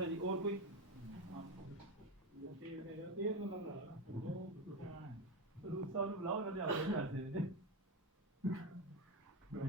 अच्छा जी, और कोई?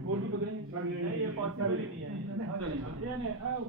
और भी पकड़ेंगे? नहीं, ये पॉसिबल ही नहीं है।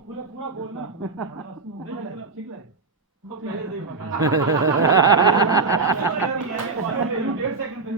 पूरा पूरा बोलना। नहीं इतना ठीक है। वो पहले से ही पकड़ा। 1.5 सेकंड पे।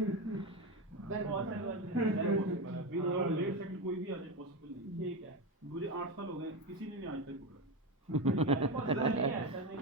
डेढ़ सेकंड कोई भी आ जाए पॉसिबल नहीं। ठीक है। मुझे 8 साल हो गए, किसी ने नहीं आज तक पकड़ा।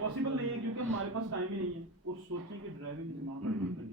पॉसिबल नहीं है क्योंकि हमारे पास टाइम ही नहीं है। और सोचिए कि ड्राइविंग इज नॉट कंडीशन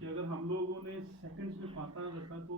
कि अगर हम लोगों ने सेकंड्स में फासला रखा तो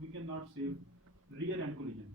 we can not save rear end collision.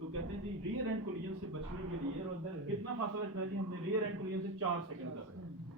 तो कहते हैं जी रियर एंड कोलिजन से बचने के लिए कितना फासला रखना है जी हमने? रियर एंड कोलिजन से 4 सेकंड का।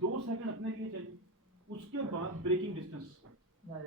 2 सेकंड अपने लिए चाहिए। उसके बाद ब्रेकिंग डिस्टेंस,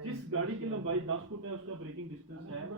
जिस गाड़ी की लंबाई 10 फुट है उसका ब्रेकिंग डिस्टेंस है 1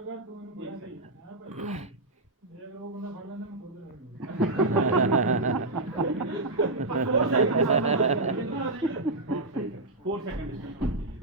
4 सेकंड डिस्टेंस।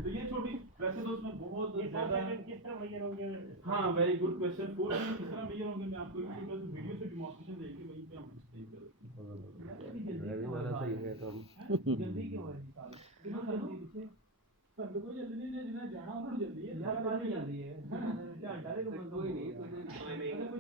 तो ये छोटी, वैसे तो उसमें बहुत ज्यादा किस तरह मेजर होंगे? हाँ, वेरी गुड क्वेश्चन। 4 सेकंड किस तरह मेजर होंगे? मैं आपको एक छोटा सा वीडियो से डेमोंस्ट्रेशन देके वहीं पे हम एक्सप्लेन करेंगे। ड्राइविंग वाला सही है तो हम जल्दी क्यों है बिना जल्दी पीछे ਸਾਨੂੰ ਕੋਈ ਜਲਦੀ ਨਹੀਂ, ਜਿਹਨੇ ਜਾਣਾ ਉਹਨਾਂ ਨੂੰ ਜਲਦੀ ਹੈ। यार काफी जल्दी है ध्यान डाले तो कोई नहीं ਕੋਈ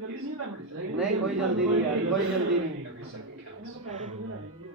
ਜਲਦੀ नहीं है ਤੁਹਾਨੂੰ? नहीं कोई जल्दी नहीं यार, कोई जल्दी नहीं। ਇਹਨਾਂ को पैरे पीछे लाने चाहिए।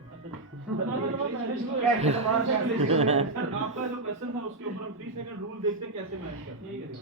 सर आपका जो क्वेश्चन था उसके ऊपर हम 3 सेकंड रूल देखते हैं कैसे मैनेज करते हैं। ठीक है।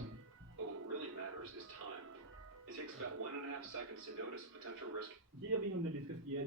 What really matters is time. It takes about 1.5 seconds to notice potential risk ये अभी हमने डिस्कस किया है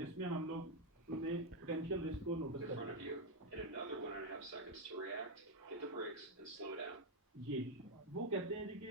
जिसमें हम लोग ने पोटेंशियल रिस्क को नोटिस in कर front of you, and another 1.5 seconds to react, hit the brakes, and slow down. जी वो कहते हैं जी कि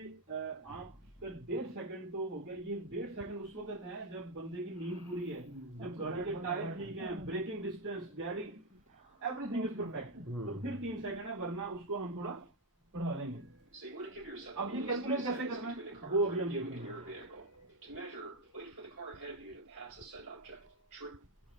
आपका 1.5 सेकंड तो हो गया। ये 1.5 सेकंड उस वक्त है जब बंदे की नींद पूरी है, जब गाड़ी के टायर ठीक हैं, ब्रेकिंग डिस्टेंस, गाड़ी एवरीथिंग इज परफेक्ट। तो फिर 3 सेकंड है, वरना उसको हम थोड़ा बढ़ा लेंगे। So you want to give yourself अब at ये least कैलकुलेट 3 कैसे seconds करना है between the car वो in अभी हम front of you and देखेंगे। your vehicle. To measure, wait for the car ahead of you to pass a said object.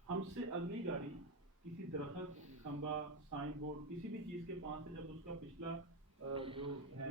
हमसे अगली गाड़ी किसी दरख्त, खंबा, साइन बोर्ड, किसी भी चीज के पास से जब उसका पिछला जो है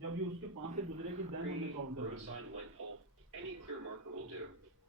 जब ये उसके पास से गुजरेगी देन Tree, हमें काउंट road करेंगे। sign, light pole, any clear marker will do.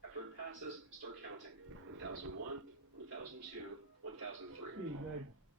After it passes, start counting. 1001, 1002, 1003.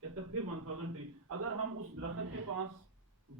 कहता फिर 1003। अगर हम उस दरख्त के पास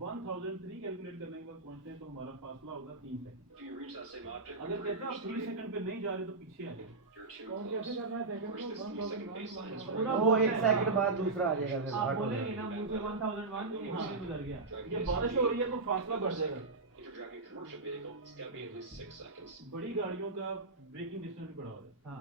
1003 कैलकुलेट करने के बाद पहुंचते हैं तो हमारा फासला होगा 3 second. If you reach that same object अगर before you कहता reach आप 3 3, सेकंड पे नहीं जा रहे तो पीछे आ जाए। you're too close. Push this 3-second baseline is पूरा वो 1 सेकंड बाद दूसरा आ जाएगा फिर आप ऑटो बोलेंगे ना मुझे 1001 एक सेकंड गुजर गया। ये बारिश हो रही है तो फासला बढ़ जाएगा। If you're driving a commercial vehicle, it's got to be at least 6 seconds. बड़ी गाड़ियों का ब्रेकिंग डिस्टेंस भी बड़ा हो जाए। हाँ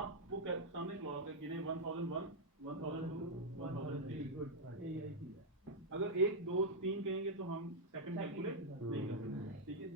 आप वो सामने क्लॉक है गिने 1001, 1002, 1003। अगर 1, 2, 3 कहेंगे तो हम सेकंड कैलकुलेट नहीं कर सकते। ठीक है,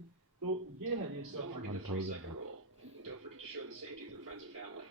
तो ये है जी इसका। Don't forget the 3-second rule. And don't forget to show the safety through friends and family.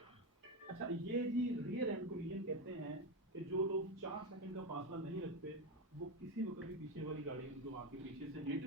अच्छा, ये जी रियर एंड कोलिजन कहते हैं कि जो लोग 4 सेकंड का फासला नहीं रखते वो किसी वक्त भी पीछे वाली गाड़ी जो आके पीछे से हिट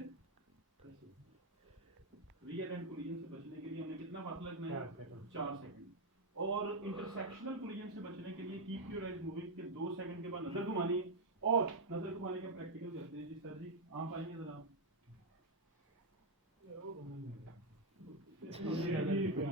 कर सकती है। रियर एंड कोलिजन से बचने के लिए हमें कितना फासला रखना है? 4 सेकंड। और इंटरसेक्शनल कोलिजन से बचने के लिए कीप योर आइज मूविंग के 2 सेकंड के बाद नजर घुमानी है। और नजर घुमाने का प्रैक्टिकल करते हैं जी। सर जी आप आएंगे जरा।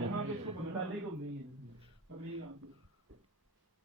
यहाँ पे इसको पकड़ना नहीं घूमनी है। पकड़िएगा आप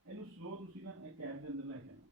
ਇਹਨੂੰ ਸਲੋ ਤੁਸੀਂ ਨਾ ਇਹ ਕੈਬ ਦੇ ਅੰਦਰ ਲੈ ਕੇ ਆਣਾ।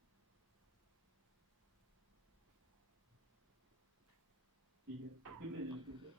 ठीक है, फिर ले जाओ इसको।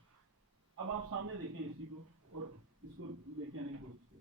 अब आप सामने देखें इसी को और इसको लेके आने की कोशिश करें।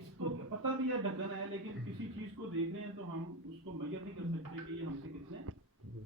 इसको पता भी है ढक्कन है, लेकिन किसी चीज को देख रहे हैं तो हम उसको मेजर नहीं कर सकते कि ये हमसे कितने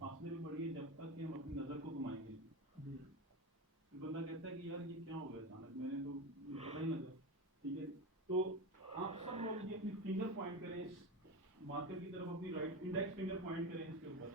फासले में बढ़ी है जब तक कि हम अपनी नजर को घुमाएंगे। बंदा कहता है कि यार ये क्या हो गया अचानक, मैंने तो पता ही लगा। ठीक है, तो आप सब लोग ये अपनी फिंगर पॉइंट करें इस मार्कर की तरफ, अपनी राइट इंडेक्स फिंगर पॉइंट करें इसके ऊपर।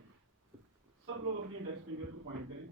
सब लोग अपनी इंडेक्स फिंगर को पॉइंट करें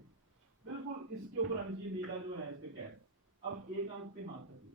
बिल्कुल इसके ऊपर आनी चाहिए नीला जो है इसके कैप। अब एक आंख पे हाथ रखिए,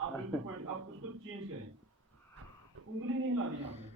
आप बिल्कुल पॉइंट, आप उसको चेंज करें, उंगली नहीं हिलानी आपने,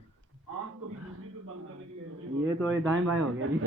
आंख कभी दूसरी पे बंद कर लेंगे। ये तो दाएं बाएं हो गया जी।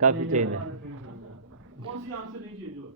काफी चेंज है। कौन सी आंख से नहीं चेंज हो रहा?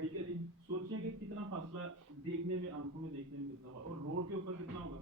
ठीक है जी, सोचिए कि कितना फासला देखने में, आंखों में देखने में कितना होगा और रोड के ऊपर कितना होगा।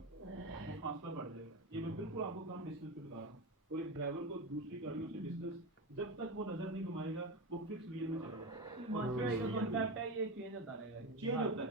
फासला बढ़ जाएगा। ये मैं बिल्कुल आपको कम डिस्टेंस पे बता रहा हूँ। और एक ड्राइवर को दूसरी गाड़ियों से डिस्टेंस जब तक वो नजर नहीं घुमाएगा वो फिक्स वील में चलेगा। मास्टर का कॉन्सेप्ट है, ये चेंज होता रहेगा। चेंज होता है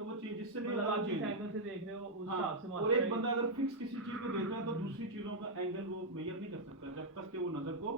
वो चेंज जिससे नहीं मतलब होता आप जिस चेंज। एंगल से देख रहे हो उस हाँ, हिसाब से और एक मास्टर बंदा अगर फिक्स किसी चीज को देख रहा है तो दूसरी चीजों का एंगल वो मेजर नहीं कर सकता जब तक कि वो नजर को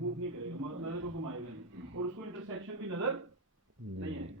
मूव नहीं करेगा, नजर को घुमाएगा नहीं, और उसको इंटरसेक्शन भी नजर नहीं आएगा।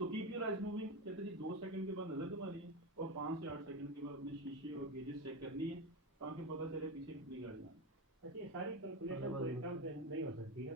तो कीप योर आइज मूविंग कहते जी 2 सेकंड के बाद नजर घुमानी है और 5 से 8 सेकंड के बाद अपने शीशे और गेजेस चेक करनी है ताकि पता चले पीछे कितनी गाड़ियां हैं। अच्छा, ये सारी कैलकुलेशन तो एकदम से नहीं हो सकती ना,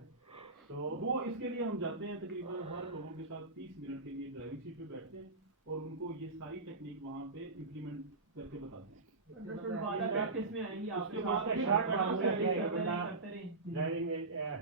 तो वो इसके लिए हम जाते हैं तकरीबन हर लोगों के साथ 30 मिनट के लिए ड्राइविंग सीट पे बैठते हैं और उनको ये सारी टेक्निक वहाँ पे इम्प्लीमेंट करके बताते हैं। प्रैक्टिस में आएंगी उसके आपके बाद पास शॉर्ट बात है कि करते बंदा रहे ड्राइविंग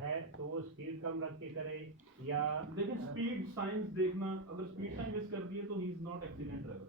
है तो वो स्पीड कम रख के करे या देखिए स्पीड साइंस देखना, अगर स्पीड साइन मिस कर दिए तो he is not accident driver.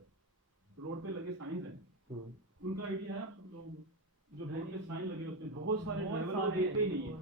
Road पे लगे साइंस हैं, उनका आइडिया है आप सब लोगों को? जो रोड पे साइन लगे होते हैं बहुत सारे ड्राइवर वो देखते ही नहीं है।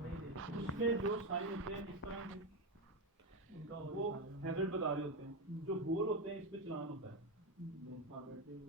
उसमें जो साइन होते हैं इस तरह के उनका वो हैजर्ड बता रहे होते हैं, जो गोल होते हैं इस पे चलान होता है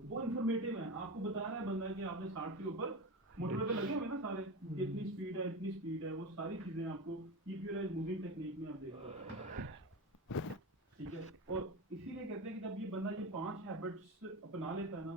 वो इन्फॉर्मेटिव है, आपको बता रहा है बंदा कि आपने 60 के ऊपर मोटरवे पे लगे हुए ना सारे, इतनी स्पीड है, वो सारी चीजें आपको keep your eyes moving technique में आप देख सकते हैं। ठीक है, और इसीलिए कहते हैं कि जब ये बंदा ये 5 हैबिट्स अपना लेता है ना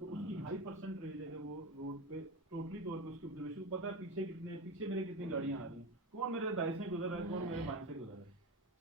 तो उसकी हाई परसेंट रेंज है वो रोड पे टोटली तौर पे उसकी ऑब्जर्वेशन को पता है पीछे मेरे कितनी गाड़ियां आ रही हैं, कौन मेरे दाएं से गुजर रहा है, कौन मेरे बाएं से गुजर रहा है,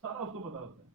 सारा उसको पता होता है।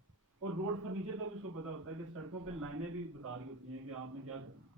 और रोड फर्नीचर का भी उसको पता होता है कि सड़कों पे लाइनें भी बता रही होती हैं कि आपने क्या करना है।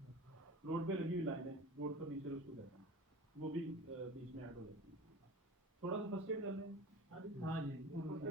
रोड पे लगी हुई लाइनें रोड फर्नीचर उसको कहते हैं, वो भी बीच में ऐड हो जाती है। थोड़ा सा फर्स्ट एड कर लें। हाँ जी,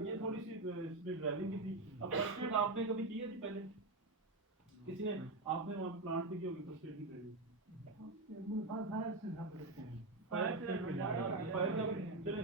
ये थोड़ी सी इसमें ड्राइविंग की थी। अब फर्स्ट एड आपने कभी की है जी पहले? किसी ने आपने वहाँ पे प्लांट पे की होगी फर्स्ट एड की ट्रेनिंग?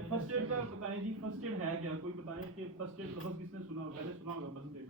फर्स्ट एड का बताएं जी, फर्स्ट एड है क्या? कोई बताएं कि फर्स्ट एड लफ्ज़ किसने सुना होगा? पहले सुना होगा फर्स्ट एड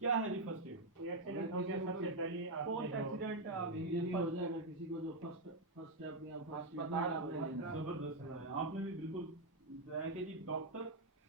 क्या है जी? फर्स्ट एड कोई एक्सीडेंट हो गया सबसे पहले पोस्ट आपने एक्सीडेंट ये भी हो जाएगा किसी को जो फर्स्ट स्टेप या फर्स्ट अस्पताल आपने लेना जबरदस्त है, आपने भी बिल्कुल बताया कि जी डॉक्टर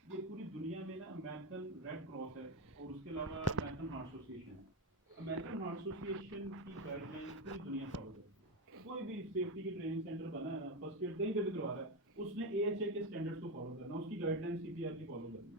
ये पूरी दुनिया में ना अमेरिकन रेड क्रॉस है और उसके अलावा अमेरिकन हार्ट एसोसिएशन है। अमेरिकन हार्ट एसोसिएशन की गाइडलाइन पूरी दुनिया फॉलो करती है। कोई भी सेफ्टी के ट्रेनिंग सेंटर बना है ना, फर्स्ट एड कहीं पे भी करवा रहा है, उसने AHA के स्टैंडर्ड्स को फॉलो करना, उसकी गाइडलाइन CPR की फॉलो करनी।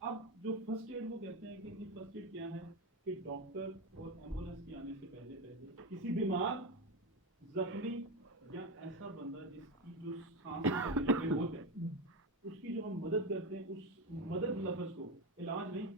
अब जो फर्स्ट एड वो कहते हैं कि फर्स्ट एड क्या है कि डॉक्टर और एम्बुलेंस के आने से पहले किसी बीमार, जख्मी या ऐसा बंदा जिसकी जो सांस लेने में होता है उसकी जो हम मदद करते हैं, उस मदद लफ्ज़ को इलाज नहीं,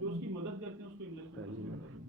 जो उसकी मदद करते हैं उसको इंग्लिश में फर्स्ट एड कहते हैं।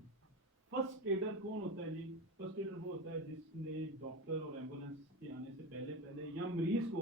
फर्स्ट एडर कौन होता है जी? फर्स्ट एडर वो होता है जिसने डॉक्टर और एम्बुलेंस के आने से पहले या मरीज को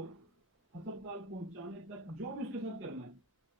अस्पताल पहुंचाने तक जो भी उसके साथ करना है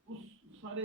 उस सारे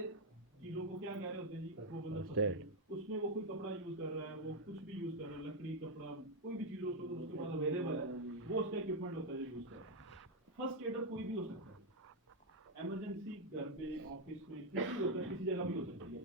चीज़ों को क्या कह रहे होते हैं जी? वो बंदा फर्स्ट एड। उसमें वो कोई कपड़ा यूज़ कर रहा है, वो कुछ भी यूज़ कर रहा है, लकड़ी कपड़ा कोई भी चीज़ उसके पास अवेलेबल है, वो उसका इक्विपमेंट होता है जो यूज़ कर रहा है। फर्स्ट एडर कोई भी हो सकता है, इमरजेंसी घर पे, ऑफिस में, किसी भी होता है, किसी जगह भी हो सकती है।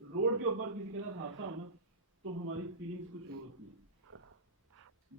रोड के ऊपर किसी के साथ हादसा होना तो हमारी फीलिंग्स कुछ और होती है।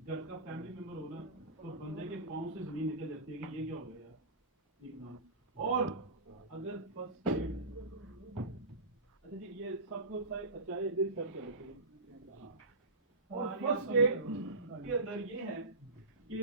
घर का फैमिली मेंबर होना तो बंदे के पाँव से जमीन निकल जाती है कि ये क्या हो गया यार एकदम। और अगर फर्स्ट एड, अच्छा जी ये सबको अच्छा है इधर सर्च कर लेते हैं। हाँ, और फर्स्ट एड के अंदर ये है कि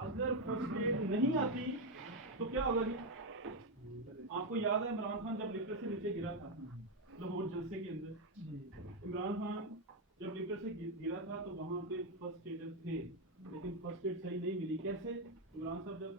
अगर फर्स्ट एड नहीं आती तो क्या होगा जी? आपको याद है इमरान खान जब लिफ्ट से नीचे गिरा था लाहौर जलसे के अंदर, इमरान खान जब लिफ्ट से गिरा था तो वहाँ पे फर्स्ट एडर थे लेकिन फर्स्ट एड सही नहीं मिली। कैसे? इमरान खान जब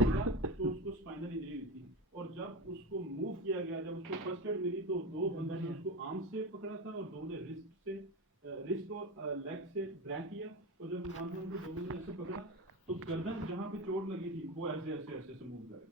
गिरा तो उसको स्पाइनल इंजरी हुई थी और जब उसको मूव किया गया, जब उसको फर्स्ट एड मिली तो 2 बंदों ने उसको आर्म से पकड़ा था और 2 ने रिस्ट और लेग से ड्रैग किया, और जब इमरान खान को 2 बंदों ने ऐसे पकड़ा तो गर्दन जहाँ पे चोट लगी थी वो ऐसे मूव करे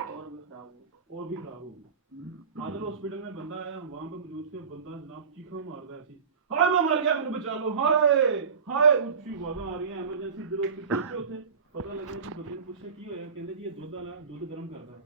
और भी खराब हो गया। आदर हॉस्पिटल में बंदा आया, वहाँ पे मौजूद थे, बंदा जनाब चीखा मार रहा है ऐसी, हाय मैं मर गया, मेरे बचा लो, हाय हाय, ऊंची आवाज़ें आ रही हैं। इमरजेंसी जरूर से पीछे होते, पता लगा कि बंदे ने पूछा की होया, कहते जी ये दूध आला दूध गर्म करता है।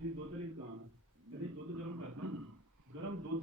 ये दूध वाली दुकान है, कहते दूध गर्म करता है, गर्म दूध।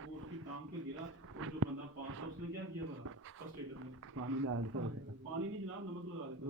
वो उसकी टांग पे गिरा और जो बंदा पास था उसने क्या किया था फर्स्ट एडर में? पानी डाल दो। पानी नहीं जनाब, नमक लगा देता।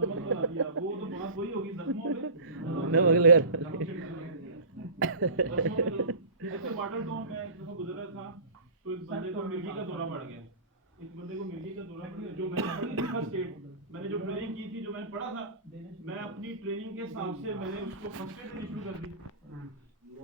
नमक लगा दिया, वो तो बात वही होगी जख्मों पे नमक लगा। ऐसे वाटर टोन में एक दफा गुजरा था तो इस बंदे को मिर्गी का दौरा पड़ गया, इस बंदे को मिर्गी का दौरा पड़ गया। जो मैंने पढ़ी थी फर्स्ट एड, मैंने जो ट्रेनिंग की थी, जो मैंने पढ़ा था, मैं अपनी ट्रेनिंग के हिसाब से मैंने उसको फर्स्ट एड देनी शुरू कर दी।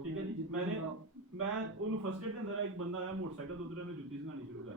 ठीक है जी, मैं ਉਹਨੂੰ ਫਸਟ ਏਡ ਦਿੰਦਾ ਰਿਹਾ। ਇੱਕ ਬੰਦਾ ਆਇਆ ਮੋਟਰਸਾਈਕਲ ਤੋਂ ਉਤਰਿਆ, ਮੈਂ ਜੁੱਤੀ ਸੰਘਾਣੀ शुरू कर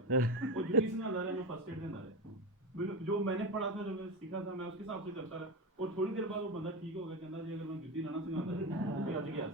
वो जुत्ती संघाता रहा, मैं फर्स्ट एड देता रहा। मैंने जो मैंने पढ़ा था, जो मैंने सीखा था, मैं उसके हिसाब से करता रहा। और थोड़ी देर बाद वो बंदा ठीक हो गया, कहता जी अगर मैं जुत्ती ना संघाता तो आज गया।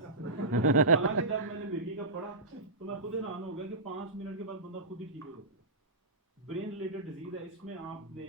हालांकि जब मैंने मिर्गी का पढ़ा तो मैं खुद हैरान हो गया कि 5 मिनट के बाद बंदा खुद ही ठीक हो जाता है। ब्रेन रिलेटेड डिजीज है, इसमें आपने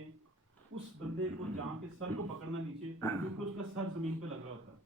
उस बंदे को जाके सर को पकड़ना नीचे, क्योंकि उसका सर जमीन पे लग रहा होता है,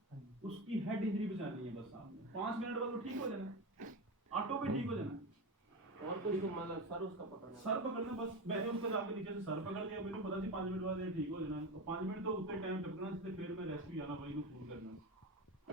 उसकी हेड इंजरी बचानी है बस आपने। 5 मिनट बाद वो ठीक हो जाना, ऑटो पे ठीक हो जाना। और कुछ को मतलब सर उसका पकड़ना, सर पकड़ना बस। मैंने उसका जाके नीचे से सर पकड़ लिया, मुझे पता थी 5 मिनट बाद ये ठीक हो जाना। और 5 मिनट तो उतने टाइम टपकना जिससे फिर मैं रेस्क्यू जाना, वही को फोन करना।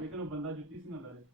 लेकिन वो बंदा जुत्ती से ना रहे।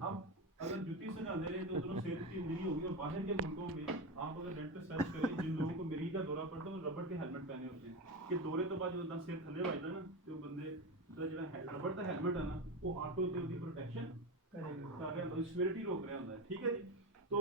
अब अगर जुत्ती से ना रहे तो दोनों सिर की इंजरी होगी। और बाहर के मुल्कों में आप अगर नेट पे सर्च करें, जिन लोगों को मिर्गी का दौरा पड़ता है वो रबड़ के हेलमेट पहने होते हैं कि दौरे तो बाद जो सिर थले वजदा ना, तो बंदे ਦਾ ਜਿਹੜਾ ਰਬੜ ਦਾ ਹੈਲਮਟ ਹੈ ਨਾ, ਉਹ ਆਟੋ ਤੇ ਉਹਦੀ प्रोटेक्शन कर रहा है, सिवियरिटी रोक रहा होता है। ठीक है जी, तो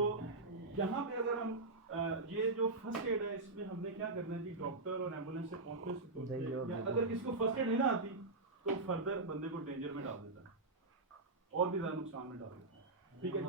यहाँ पे अगर हम ये जो फर्स्ट एड है, इसमें हमने क्या करना है जी, डॉक्टर और एम्बुलेंस से पहुंचने से पहले अगर किसी को फर्स्ट एड नहीं ना आती तो फर्दर बंदे को डेंजर में डाल देता है और भी ज़्यादा नुकसान में डाल देता है। ठीक है,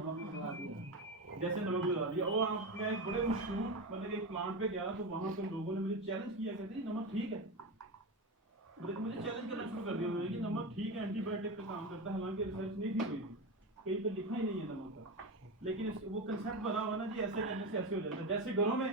जैसे नमक लगा दिया। और मैं एक बड़े मशहूर मतलब एक प्लांट पे गया तो वहाँ पे लोगों ने मुझे चैलेंज किया, कहते नमक ठीक है। मुझे चैलेंज करना शुरू कर दिया उन्होंने कि नमक ठीक है, एंटीबायोटिक का काम करता है। हालांकि रिसर्च नहीं थी कोई भी, कहीं पे लिखा ही नहीं है नमक का, लेकिन वो कंसेप्ट बना हुआ ना जी, ऐसे करने से ऐसे हो जाता है। जैसे घरों में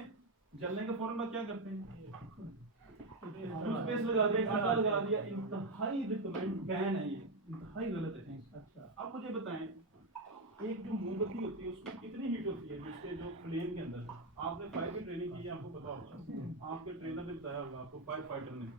जलने के फौरन बाद क्या करते हैं, टूथपेस्ट लगा दिया, आटा लगा दिया। इंतहाई रिकमेंड बैन है ये, इंतहाई गलत है। अच्छा, अब मुझे बताएं, एक जो मोमबत्ती होती है उसमें कितनी हीट होती है, जिससे जो फ्लेम के अंदर, आपने फायर की ट्रेनिंग की है, आपको पता होगा, आपके ट्रेनर ने बताया होगा, आपको फायर फाइटर ने,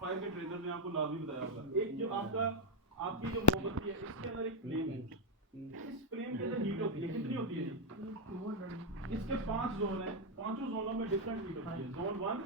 फायर के ट्रेनर ने आपको लाजमी बताया होगा। एक जो आपकी जो मोमबत्ती है, इसके अंदर एक फ्लेम है, इस फ्लेम के अंदर हीट होती है। कितनी होती है जी? इसके 5 जोन है, 5 जोनों में डिफरेंट हीट होती है। Zone 1,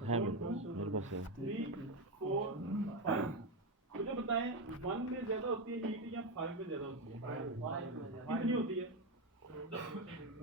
zone 2, 3, 4, 5। मुझे बताएं 1 में ज्यादा होती है हीट या 5 में ज्यादा होती है? 5 कितनी होती है?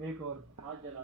एक और हाथ जला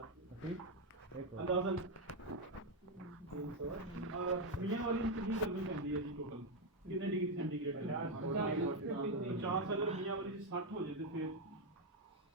अंदाजन मियां वाली कितनी गर्मी पैंदी है जी टोटल? कितने डिग्री सेंटीग्रेड? 50। अगर मियां वाली 60 हो जाए तो फिर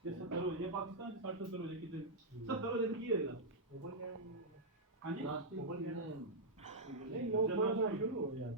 ये 70 हो जाए, पाकिस्तान 60-70 हो जाए, कितने 70 हो जाए तो की होएगा? हाँ जी,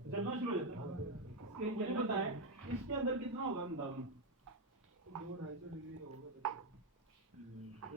जलना शुरू हो जाता है। मुझे बताएं इसके अंदर कितना होगा अंदाजन? 200-250 डिग्री होगा।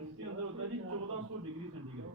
इसके अंदर होता है जी 1400 डिग्री सेंटीग्रेड,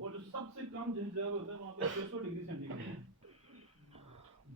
और जो सबसे कम जिस जगह होता है वहाँ पे 600 डिग्री सेंटीग्रेड।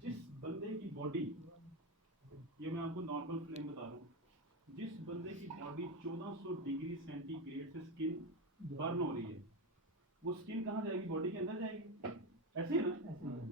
जिस बंदे की बॉडी, ये मैं आपको नॉर्मल फ्लेम बता रहा हूँ, जिस बंदे की बॉडी 1400 डिग्री सेंटीग्रेड से स्किन बर्न हो रही है, वो स्किन कहाँ जाएगी? बॉडी के अंदर जाएगी, ऐसे ही ना?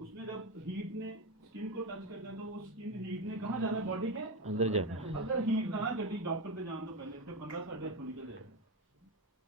उसमें जब हीट ने स्किन को टच करना है तो वो स्किन हीट ने कहाँ जाना है? बॉडी के अंदर जाना। अगर हीट ना गड्डी डॉक्टर पे जान तो पहले से बंदा साढ़े हाथों निकल जाएगा।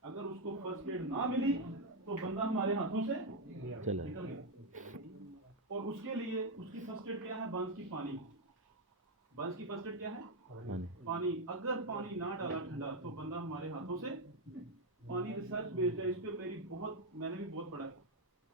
अगर उसको फर्स्ट एड ना मिली तो बंदा हमारे हाथों से चला निकल गया। और उसके लिए उसकी फर्स्ट एड क्या है? बंस की पानी। बंस की फर्स्ट एड क्या है? पानी। अगर पानी ना डाला ठंडा तो बंदा हमारे हाथों से, पानी रिसर्च बेस्ड है, इस पे मैंने भी बहुत पढ़ा,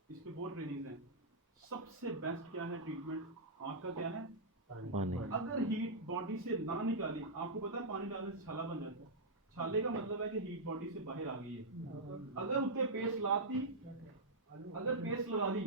इस पे बहुत ट्रेनिंग है। सबसे बेस्ट क्या है ट्रीटमेंट? आँख का क्या है? पानी। अगर हीट बॉडी से ना निकाली, आपको पता है पानी डालने से छाला बन जाता है। छाले का मतलब है कि हीट बॉडी से बाहर आ गई है। अगर उत्ते पेस्ट लाती, अगर पेस्ट लगा दी,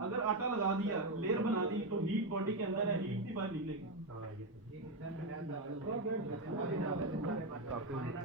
अगर आटा लगा दिया, लेयर बना दी, तो हीट बॉडी के अंदर है, हीट भी बाहर निकलेगी।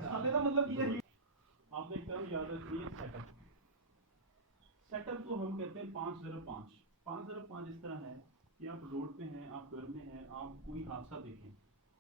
छाले का मतलब ये हीट। आपने एक टर्म याद रखनी है, सेटअप। सेटअप को हम कहते हैं 505। 505 इस तरह है कि आप रोड पे हैं, आप घर में हैं, आप कोई हादसा देखें,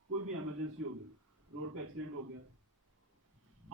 कोई भी इमरजेंसी हो गई, रोड पे एक्सीडेंट हो गया,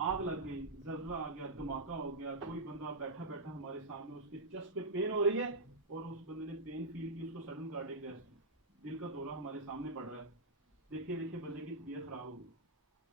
आग लग गई, जल्जला आ गया, धमाका हो गया, कोई बंदा बैठा बैठा हमारे सामने, उसके चेस्ट पे पेन हो रही है और उस बंदे ने पेन फील की, उसको सडन कार्डियक अरेस्ट, दिल का दौरा हमारे सामने पड़ रहा है, देखिए देखिए बंदे की तबीयत खराब हो गई,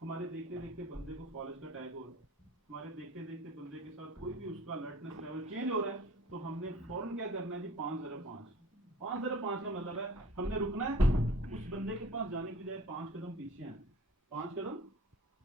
हमारे देखते देखते बंदे को फॉलेज का अटैक हो रहा है, हमारे देखते देखते बंदे के साथ कोई भी उसका अलर्टनेस लेवल चेंज हो रहा है, तो हमने फौरन क्या करना है जी? 505। 505 का मतलब है हमने रुकना है, उस बंदे के पास जाने की बजाय 5 कदम पीछे आना है। 5 कदम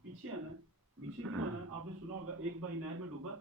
पीछे आना है, पीछे क्यों आना है? आपने सुना होगा एक भाई नहर में डूबा,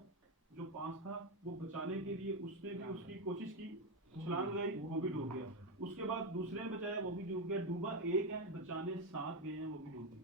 जो पास था वो बचाने के लिए उसने भी उसकी कोशिश की, छलांग लगाई, वो भी डूब गया। उसके बाद दूसरे ने बचाया, वो भी डूब गया। डूबा एक है, बचाने 7 गए हैं, वो भी डूब गए।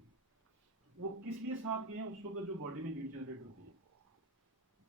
वो किस लिए 7 गए हैं? उस वक्त जो बॉडी में हीट जनरेट होती है।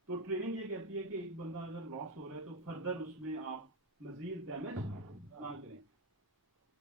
तो ट्रेनिंग ये कहती है कि एक बंदा अगर लॉस हो रहा है तो फर्दर उसमें आप मजीद डैमेज ना करें।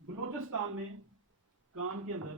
बलूचिस्तान में कान के अंदर,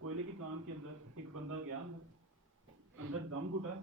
कोयले की कान के अंदर एक बंदा गया, अंदर दम घुटा,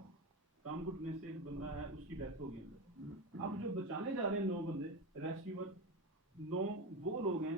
दम घुटने से एक बंदा है, उसकी डेथ हो गई अंदर। अब जो बचाने जा रहे हैं 9 बंदे रेस्क्यूअर, 9 वो लोग हैं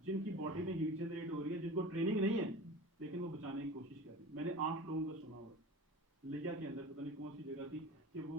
जिनकी बॉडी में हीट जनरेट हो रही है, जिनको ट्रेनिंग नहीं है लेकिन वो बचाने की कोशिश कर रहे हैं। मैंने 8 लोगों का सुना हुआ लिया के अंदर, पता नहीं कौन सी जगह थी, कि वो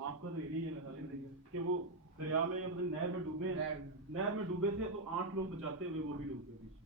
आपका तो एरिया है लगा लेंगे कि वो दरिया में या मतलब नहर में डूबे हैं, नहर में डूबे थे तो 8 लोग बचाते हुए वो भी डूब गए पीछे।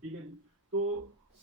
ठीक है जी। तो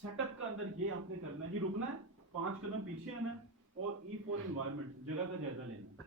सेटअप का अंदर ये आपने करना है कि रुकना है, 5 कदम पीछे आना है, और ई फॉर एनवायरनमेंट, जगह का जायजा लेना है।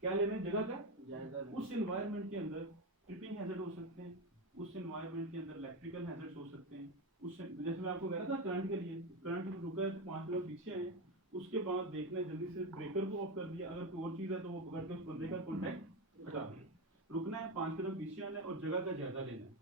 क्या लेना है? जगह का जायजा। उस एनवायरनमेंट के अंदर ट्रिपिंग हैजर्ड हो सकते हैं, उस एनवायरनमेंट के अंदर इलेक्ट्रिकल हैजर्ड्स हो सकते हैं। उस जैसे मैं आपको कह रहा था करंट के लिए, करंट रुका है तो 5 कदम पीछे आए, उसके बाद देखना है जल्दी से ब्रेकर को ऑफ कर दिया, अगर कोई और चीज़ है तो वो पकड़ के उस बंदे का कॉन्टैक्ट हटा दिया। रुकना है, 5 कदम पीछे आना है और जगह का जायजा लेना है।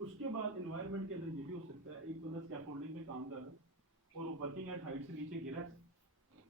उसके बाद एनवायरनमेंट के अंदर ये भी हो सकता है, एक बंदा स्कैफोल्डिंग में काम कर रहा है और वो वर्किंग एट हाइट से नीचे गिरा है,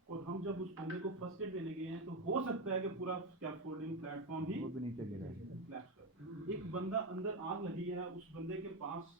और हम जब उस बंदे को फर्स्ट एड देने गए हैं तो हो सकता है कि पूरा स्कैफोल्डिंग प्लेटफॉर्म ही नीचे गिरा है, collapse कर। एक बंदा अंदर आग लगी है, उस बंदे के पास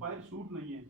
फायर सूट नहीं है,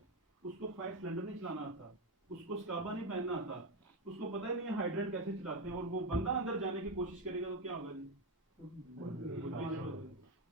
उसको फायर सिलेंडर नहीं चलाना आता, उसको स्काबा नहीं पहनना आता, उसको पता ही नहीं है हाइड्रेंट कैसे चलाते हैं, और वो बंदा अंदर जाने की कोशिश करेगा तो क्या होगा जी?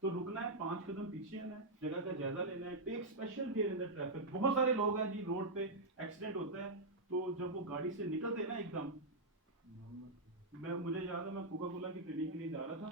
तो रुकना है, 5 कदम पीछे आना है, जगह का जायजा लेना है, take special care in the traffic. बहुत सारे लोग हैं जी, रोड पे एक्सीडेंट होता है, तो जब वो गाड़ी से निकलते हैं ना एकदम, मुझे याद है मैं कोका कोला की ट्रेनिंग के लिए जा रहा था,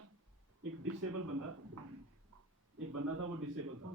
एक डिसेबल बंदा, एक बंदा था वो डिसेबल था,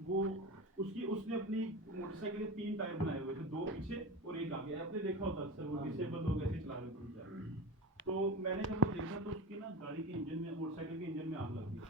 वो उसने अपनी मोटरसाइकिल के 3 टायर बनाए हुए थे, 2 पीछे और एक आगे। आपने देखा होता अक्सर वो डिसेबल लोग ऐसे चला रहे थे। तो मैंने जब वो देखा तो उसके ना गाड़ी के इंजन में, मोटरसाइकिल के इंजन में आग लग गई।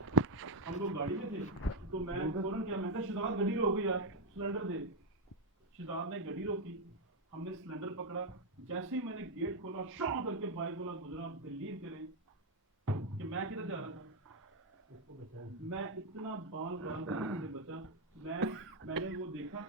हम लोग गाड़ी में थे, तो मैं फौरन क्या, मैं कहा शादाब गाड़ी रोको यार, सिलेंडर दे। शादाब ने गाड़ी रोकी, हमने सिलेंडर पकड़ा, जैसे ही मैंने गेट खोला, शॉ करके बाइक वाला गुजरा। बिलीव करें कि मैं किधर जा रहा था, मैं इतना बाल से बचा। मैंने वो देखा,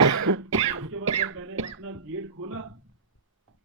उसके बाद जब मैंने अपना गेट खोला,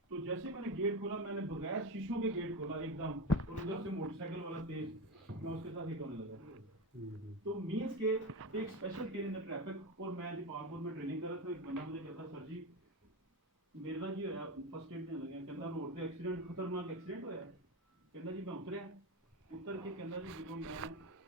तो जैसे मैंने गेट खोला, मैंने बगैर शीशों के गेट खोला एकदम, और उधर से मोटरसाइकिल वाला तेज, मैं उसके साथ हिट होने लगा। तो मीन्स के एक special care in the traffic. और मैं जी पालपुर में ट्रेनिंग कर रहा था, एक बंदा मुझे कहता सर जी मेरे ना जी होया फर्स्ट एड देने लगे, कहता रोड पे एक्सीडेंट, खतरनाक एक्सीडेंट होया। कहता जी मैं उतर के कहता जी जो मैं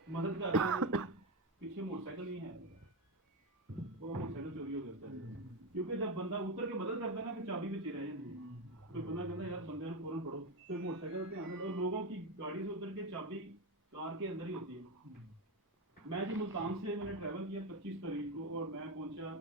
मदद कर रहा हूँ, पीछे मोटरसाइकिल नहीं है, वो मोटरसाइकिल चोरी हो गया था। क्योंकि जब बंदा उतर के मदद करता है ना, फिर चाबी भी रह जाती है। तो बंदा कहता यार बंदे को फौरन पढ़ो, फिर मोटरसाइकिल होते हैं, और लोगों की गाड़ी से उतर के चाबी कार के अंदर ही होती है। मैं जी मुल्तान से मैंने ट्रैवल किया 25 तारीख को, और मैं पहुंचा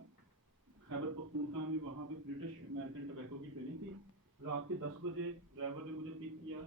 खैबर पख्तूनख्वा में, वहाँ पे ब्रिटिश अमेरिकन टबैको की ट्रेनिंग थी। रात के 10 बजे ड्राइवर ने मुझे पिक किया,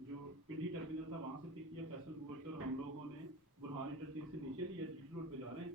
जो पिंडी टर्मिनल था वहाँ से पिक किया, फैसल रोड से, और हम लोगों ने बुरहान इंटरचेंज से नीचे लिया, जीटी रोड पे जा रहे हैं।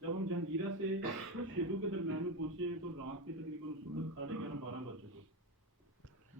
जब हम जहांगीरा से शेदू के दरम्यान में पहुंचे हैं, तो रात के तकरीबन उस वक्त 11:30-12 बज चुके।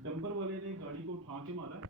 डंपर वाले ने गाड़ी को उठा के मारा,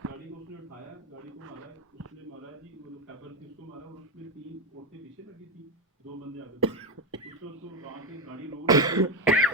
गाड़ी को उसने उठाया, गाड़ी को मारा, उसने मारा जी, वो जो खैबर थी उसको मारा, और उसमें 3 औरतें पीछे लगी थी, 2 बंदे आगे थे। उसने उसको उठा के गाड़ी रोड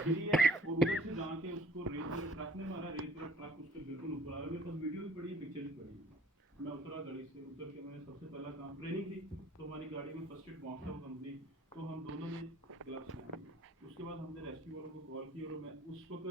गिरी है, और उधर से जाके उसको रेत वाले ट्रक ने मारा, रेत वाला ट्रक उसके बिल्कुल ऊपर आ गया। मेरे पास वीडियो भी पड़ी है, पिक्चर भी पड़ी है। मैं उतरा गाड़ी से, उतर के मैंने सबसे पहला काम, ट्रेनिंग थी तो हमारी गाड़ी में फर्स्ट एड बॉक्स था वो कंपनी, तो हम दोनों ने ग्लव्स पहन लिए। उसके बाद हमने रेस्क्यू वालों को कॉल की, और मैं उस वक्त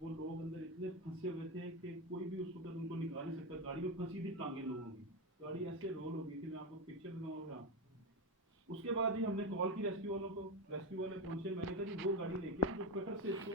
वो लोग अंदर इतने फंसे हुए थे कि कोई भी उस वक्त उनको निकाल नहीं सकता। गाड़ी में फंसी थी टांगे लोगों की, गाड़ी ऐसे रोल हो गई थी, मैं आपको पिक्चर दिखाऊंगा। उसके बाद ही हमने कॉल की रेस्क्यू वालों को, रेस्क्यू वाले पहुंचे, मैंने कहा जी वो गाड़ी लेके जो कटर से इसको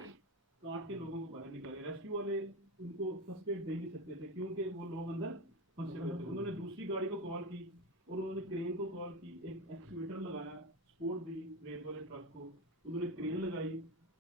काट के लोगों को बाहर निकाले। रेस्क्यू वाले उनको फर्स्ट एड दे नहीं सकते थे क्योंकि वो लोग अंदर फंसे हुए थे। उन्होंने दूसरी गाड़ी को कॉल की, और उन्होंने क्रेन को कॉल की, एक एक्सीवेटर लगाया, सपोर्ट दी रेत वाले ट्रक को, उन्होंने क्रेन लगाई,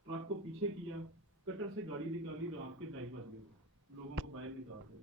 ट्रक को पीछे किया, कटर से गाड़ी निकाली, रात के 2:30 बज गए, लोगों को बाहर निकालते।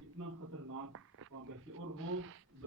इतना खतरनाक वहाँ पे। और वो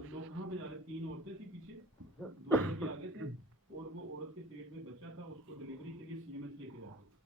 लोग कहाँ पे जा रहे, 3 औरतें थी पीछे, 2 लड़के आगे थे, और वो औरत के पेट में बच्चा था, उसको डिलीवरी के लिए CMH लेके जा रहे थे।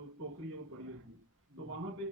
जो टोकरी है वो पड़ी होती है। तो वहाँ पे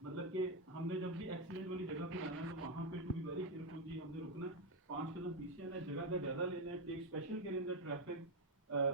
मतलब कि हमने जब भी एक्सीडेंट वाली जगह पे जाना है तो वहाँ पे टू बी वेरी केयरफुल जी, हमने रुकना है, 5 कदम पीछे आना है, जगह का जायजा लेना है, take special care in the traffic,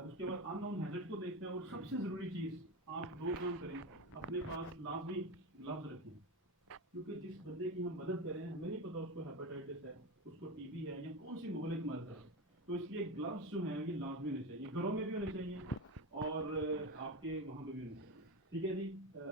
उसके बाद अननोन हैजर्ड को देखना है, और सबसे ज़रूरी चीज़ आप 2 काम करें, अपने पास लाजमी ग्लव्स रखें, क्योंकि जिस बंदे की हम मदद करें हमें नहीं पता उसको हेपेटाइटिस है, उसको टीबी है या कौन सी मुगलिक मर्ज है, तो इसलिए ग्लव्स जो हैं ये लाजमी होने चाहिए, घरों में भी होने चाहिए और आपके वहाँ पे भी होने चाहिए, ठीक है जी।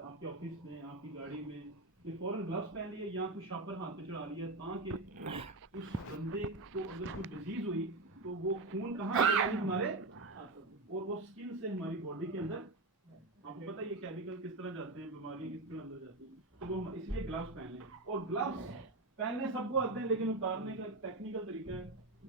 आपके ऑफिस में, आपकी गाड़ी में ये फ़ौरन ग्लव्स पहन लिए या कुछ शापर हाथ पे चढ़ा लिया, ताकि उस बंदे को अगर कोई डिजीज़ हुई तो वो खून कहाँ से यानी हमारे और वो स्किन से हमारी बॉडी के अंदर, आपको पता है ये केमिकल किस तरह जाते हैं, बीमारियां किस तरह अंदर जाती हैं, तो वो इसलिए ग्लव्स पहन लें। और ग्लव्स पहनने सबको आते हैं, लेकिन उतारने का टेक्निकल तरीका है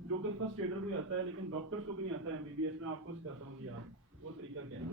जो कि फर्स्ट एडर को आता है, लेकिन डॉक्टर्स को भी नहीं आता है। एमबीबीएस में आपको सिखाता हूँ यार वो तरीका क्या है।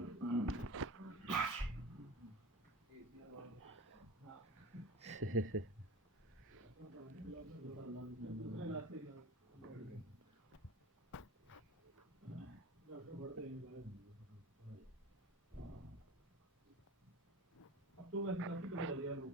अब तो वैसे काफी पता चल गया लोग।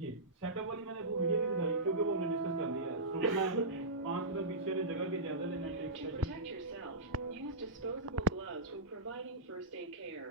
ये सेटअप वाली मैंने वो वीडियो भी दिखाई क्योंकि वो हमने डिस्कस कर लिया है। रुकना है, 5 कदम पीछे ने जगह के जायजा लेना है। To protect yourself, use disposable gloves when providing first aid care.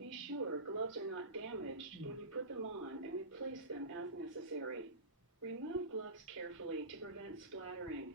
Be sure gloves are not damaged when you put them on and replace them as necessary. Remove gloves carefully to prevent splattering.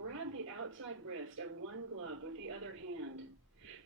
Grab the outside wrist of one glove with the other hand.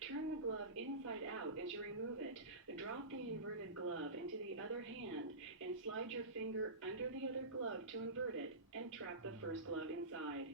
Turn the glove inside out as you remove it. Drop the inverted glove into the other hand and slide your finger under the other glove to invert it and trap the first glove inside.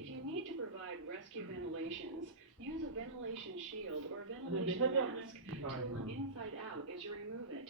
If you need to provide rescue ventilations, use a ventilation shield or ventilation mask. Turn inside out as you remove it.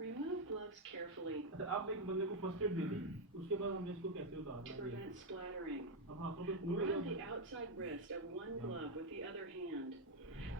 Remove gloves carefully आप एक बंदे को first aid दे दी, उसके बाद हमने इसको कैसे to उतारना है। prevent splattering. अब हाथों पे खून Grab लगा the outside wrist of one glove with the other hand.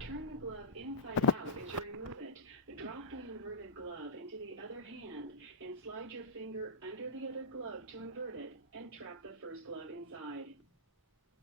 Turn the glove inside out as you remove it. Drop the inverted glove into the other hand and slide your finger under the other glove to invert it and trap the first glove inside.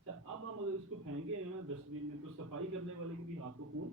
अब हम अगर इसको फेंके ना dustbin में तो सफाई करने वाले के भी हाथ को खून,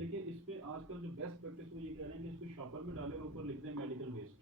लेकिन इस पे आजकल जो बेस्ट प्रैक्टिस वो ये कह रहे हैं कि इसको शॉपर में डालें और ऊपर लिख दें मेडिकल वेस्ट,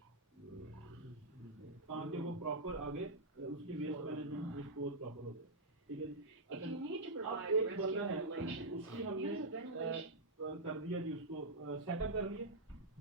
ताकि वो प्रॉपर आगे उसकी वेस्ट मैनेजमेंट डिस्पोज प्रॉपर हो जाए, ठीक है जी। If you need to अब provide एक rescue बंदा है ventilations, उसकी हमने use a ventilation. कर दिया जी, उसको सेटअप कर लिए,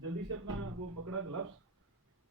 जल्दी से अपना वो पकड़ा ग्लव्स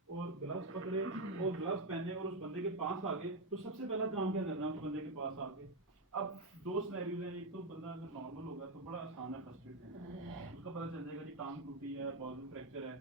और ग्लव्स पकड़े और ग्लव्स पहने और उस बंदे के पास आ गए, तो सबसे पहला काम क्या करना है उस बंदे के पास आके। अब 2 सिनेरियोज हैं, एक तो बंदा अगर नॉर्मल होगा तो बड़ा आसान है फर्स्ट एड देना, उसका पता चल जाएगा कि टांग टूटी है, बाजू फ्रैक्चर है,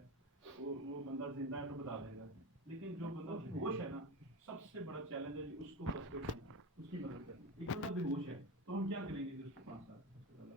वो बंदा जिंदा है तो बता देगा। लेकिन जो बंदा बेहोश है ना, सबसे बड़ा चैलेंज है जी उसको फर्स्ट एड देना, उसकी मदद करनी। एक बंदा बेहोश है तो हम क्या करेंगे जी उसके पास आके सबसे पहला,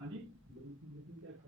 हाँ जी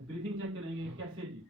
ब्रीथिंग चेक करेंगे, कैसे जी?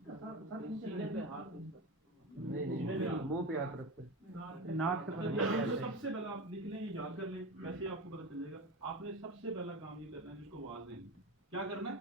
सीने पे हाथ नहीं, मुंह पे हाथ रखते नाक से पता तो नहीं सबसे पहला आप लिख लें, याद कर लें, वैसे आपको पता चल जाएगा। आपने सबसे पहला काम ये करना है जिसको आवाज देनी। क्या करना है?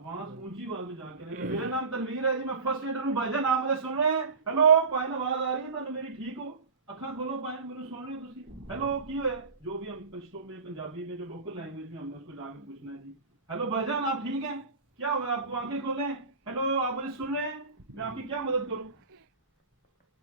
आवाज ऊंची आवाज में जाके, मेरा नाम तनवीर है जी, मैं फर्स्ट एडर हूं, भाईजान आप मुझे सुन रहे हैं? हेलो पाइन आवाज आ रही है तुम मेरी? ठीक हो? अखा खोलो पाइन, मैंने सुन रहे हो तुसी? हेलो की होया? जो भी हम पश्तो में पंजाबी में जो लोकल लैंग्वेज में हमने उसको जाके पूछना है जी। हेलो भाईजान आप ठीक हैं? क्या हुआ आपको? आंखें खोलें। हेलो आप मुझे सुन रहे हैं? मैं आपकी क्या मदद करूं?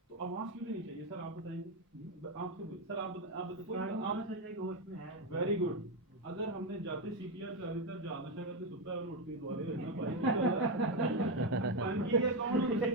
तो आवाज क्यों नहीं चाहिए सर, आप बताएंगे। आपसे सर आप वेरी गुड। अगर हमने जाते सीपीआर कर देता, जहां नशा करके सुता है और उठ के द्वारे रहना पानी की है कौन हो तुसी?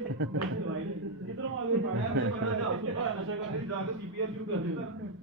किधरों आ गए? पाया से पता जहां सुता है नशा करके जाके सीपीआर शुरू कर देता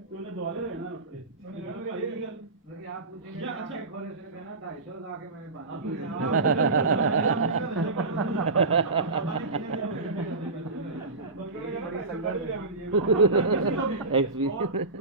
तो उन्हें द्वारे रहना उठ के। आप पूछेंगे या अच्छा खोले से कहना 250 लगा के मैंने बात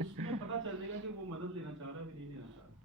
उसमें पता चल जाएगा कि वो मदद लेना चाह रहा है नहीं लेना चाह रहा।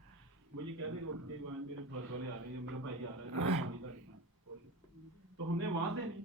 वो ये कह देगा उठ के मेरे घर वाले आ रहे हैं, मेरा भाई आ रहा है, तो हमने आवाज देनी।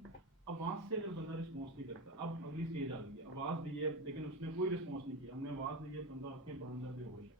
आवाज से अगर बंदा रिस्पॉन्स नहीं करता, अब अगली स्टेज आ गई है, आवाज दी है लेकिन उसने कोई रिस्पॉन्स नहीं किया, हमने आवाज दी है, बंदा आपके अंदर बेहोश है,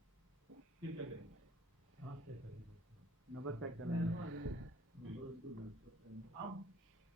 फिर क्या करेंगे? नंबर चेक करना है। अब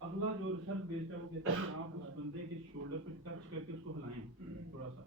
अगला जो रिसर्च बेस्ड है वो कहते हैं आप उस बंदे के शोल्डर पे टच करके उसको हिलाएं थोड़ा सा,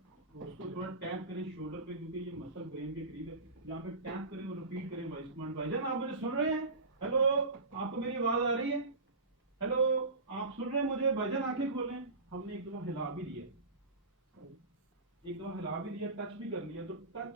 उसको थोड़ा टैप करें शोल्डर पे, क्योंकि ये मसल ब्रेन के करीब है। जहाँ पे टैप करें और रिपीट करें वॉइस कमांड, भाईजान आप मुझे सुन रहे हैं? हेलो, आपको मेरी आवाज आ रही है? हेलो, आप सुन रहे हैं मुझे? भाईजान आंखें खोलें। हमने एक दफा हिला भी दिया, टच भी कर लिया। तो टच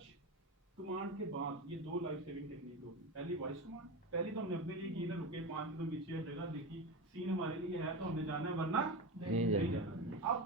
कमांड के बाद ये दो लाइफ सेविंग टेक्निक होगी। पहली वॉइस कमांड, पहली तो हमने अपने लिए की ना, रुके 5 कदम पीछे जगह देखी, सीन हमारे लिए है तो हमने जाना है, वरना नहीं जाना। अब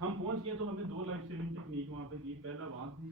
हम पहुंच गए तो हमने दो लाइफ सेविंग टेक्निक वहां पे की। पहला आवाज दी,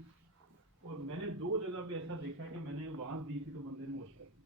और मैंने दो जगह पे ऐसा देखा है कि मैंने आवाज दी थी तो बंदे ने होश कर लिया।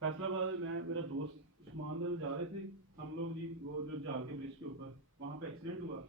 फैसलाबाद में मेरा दोस्त उस्मान जा रहे थे हम लोग जी, वो जो जाल के ब्रिज के ऊपर, वहां पे एक्सीडेंट हुआ,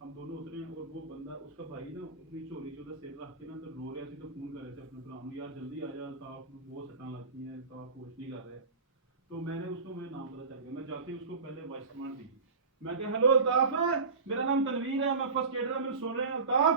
हम दोनों उतरे और वो बंदा, उसका भाई ना अपनी झोली से सिर रख के ना तो रो रहा सी, तो फोन कर रहे थे अपने भरा, यार जल्दी आ जा, अल्ताफ बहुत सट्टां लगती हैं, अल्ताफ होश नहीं कर रहे। तो मैंने उसको, मेरा नाम पता चल गया, मैं जाके उसको पहले वॉइस कमांड दी, मैं कहा हेलो अल्ताफ, मेरा नाम तनवीर है, मैं फर्स्ट एडर, मैं सुन रहे हैं अल्ताफ,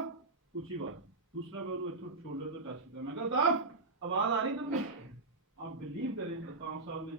ऊंची बात। दूसरा मैं उसको शोल्डर तो टच किया, मैं कहा अल्ताफ आवाज आ रही तुमको? आप बिलीव करें अल्ताफ साहब ने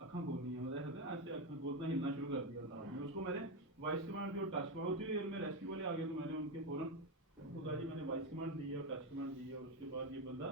अखा खोलनी है, मतलब ऐसे अखा खोलना हिलना शुरू कर दिया अल्ताफ ने। उसको मैंने वॉइस कमांड दी और टच कमांड होती हुई, और मैं रेस्क्यू वाले आ गए तो मैंने उनके फौरन खुदा जी मैंने वॉइस कमांड दी और टच कमांड दी है, और उसके बाद ये बंदा,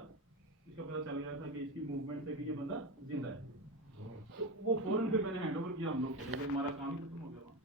इसका पता चल गया था कि इसकी मूवमेंट से कि ये बंदा जिंदा है, तो वो फौरन पे मैंने हैंड ओवर किया, हम लोग चले गए, हमारा काम ही खत्म हो गया वहाँ।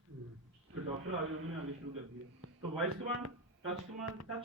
फिर डॉक्टर आ गए, उन्होंने आगे शुरू कर दिया। तो वॉइस कमांड, टच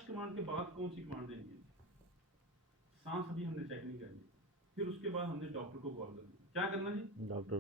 कमांड के बाद कौन सी कमांड देनी है? सांस अभी हमने चेक नहीं करनी। फिर उसके बाद हमने डॉक्टर को कॉल करना। क्या करना जी? डॉक्टर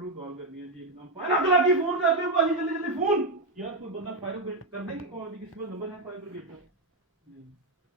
को कॉल करनी है जी। एकदम फायर लगी, फोन कर दो भाई, जल्दी जल्दी फोन। यार कोई बंदा फायर ब्रिगेड कर देंगे कॉल भी? किसी को नंबर है फायर ब्रिगेड का? नहीं।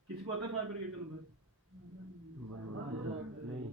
किसी को आता है फायर ब्रिगेड का नंबर? नहीं।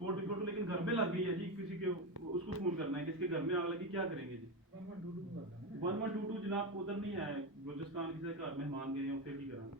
422, लेकिन घर में लग गई है जी, किसी के उसको फोन करना है, किसके घर में आग लगी, क्या करेंगे जी? 1122 जनाब उधर नहीं है, बलूचिस्तान किसी घर मेहमान गए हैं, उसे की करांगे?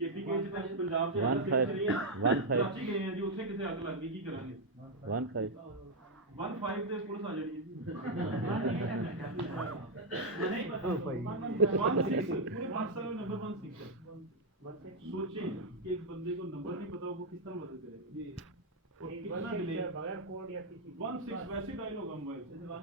केपी के पंजाब से कराची गए हैं जी, उसे किसे आग लग गई, की करांगे? 15 ਤੇ ਪੁਲਿਸ ਆ ਜਾਣੀ ਹੈ ਜੀ। 16 पूरे पाकिस्तान में नंबर 16 है। सोचें कि एक बंदे को नंबर नहीं पता, वो किस तरह मदद करेगा जी, और कितना डिले। 16 वैसे डायल होगा मोबाइल से, 16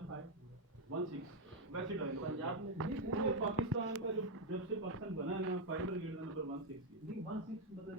वैसे डायल होगा पंजाब में। पूरे पाकिस्तान का जो जब से पाकिस्तान बना है ना, फायर ब्रिगेड का नंबर 16 नहीं 16 मतलब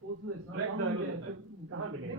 पोस्ट डायरेक्ट डायल होता है। कहां मिलेगा?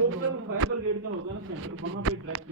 लोकल फायर ब्रिगेड का होगा ना सेंटर, वहां पे डायरेक्ट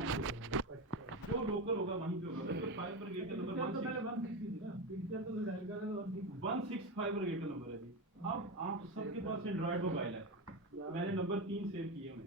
जो लोकल होगा वहीं पे होगा। तो फायर ब्रिगेड का नंबर 16 फायर ब्रिगेड का नंबर है जी। अब आप सबके पास एंड्रॉइड मोबाइल है, मैंने नंबर 3 सेव किए हुए।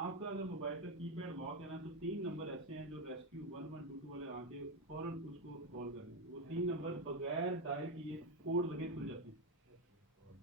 आपका अगर मोबाइल का कीपैड लॉक है ना, तो 3 नंबर ऐसे हैं जो रेस्क्यू 1122 वाले आके फौरन उसको कॉल करेंगे। वो 3 नंबर बगैर डायल किए कोड लगे खुल जाते हैं।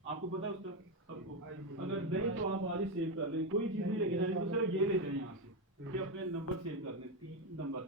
आपको पता है उसका सबको? अगर नहीं तो आप आज ही सेव कर लें, कोई चीज़ नहीं लेके जानी, तो सिर्फ ये ले जाएं यहाँ से कि अपने नंबर सेव कर लें, 3 नंबर।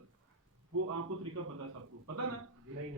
वो आपको तरीका पता है, सबको पता ना? नहीं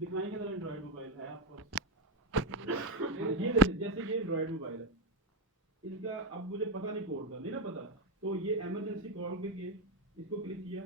दिखाएंगे जरा, एंड्रॉइड मोबाइल है आपको? ये जैसे ये एंड्रॉइड मोबाइल है, इसका अब मुझे पता नहीं कोड का, नहीं ना पता, तो ये इमरजेंसी कॉल पे किए, इसको क्लिक किया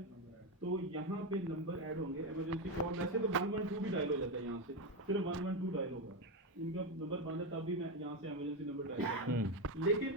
तो यहाँ पे नंबर ऐड होंगे इमरजेंसी कॉल। वैसे तो 112 भी डायल हो जाता है, यहाँ से सिर्फ 112 डायल होगा, इनका नंबर बंद है तब भी मैं यहाँ से इमरजेंसी नंबर डायल करता हूँ। लेकिन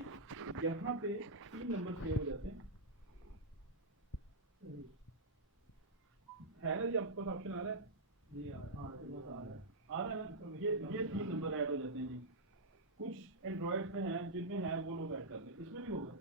यहाँ पे 3 नंबर सेव हो जाते हैं। है ना जी, आपके पास ऑप्शन आ रहा है जी? आ रहा है ना? ये 3 नंबर ऐड हो जाते हैं जी। कुछ एंड्रॉइड में हैं जिनमें है वो लोग ऐड कर लें, इसमें भी होगा।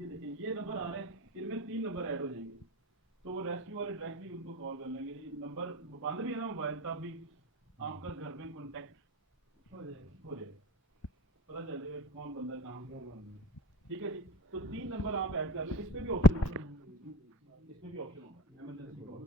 ये देखिए ये नंबर आ रहे हैं, इनमें 3 नंबर ऐड हो जाएंगे, तो वो रेस्क्यू वाले डायरेक्टली उनको कॉल कर लेंगे जी। नंबर बंद भी है ना मोबाइल, तब भी आपका घर में कॉन्टेक्ट हो जाएगा, पता चल जाएगा कौन बंदा कहाँ। ठीक है जी, तो 3 नंबर आप ऐड कर लें। इस पर भी ऑप्शन होगा इमरजेंसी कॉल।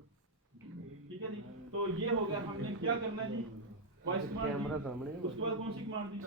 ठीक है जी, तो ये हो गया। हमने क्या करना है जी? Voice command. उसके बाद कौन सी कमांड दी?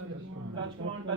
टच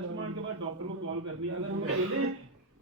कमांड के बाद डॉक्टर को कॉल करनी है। अगर हम अकेले हैं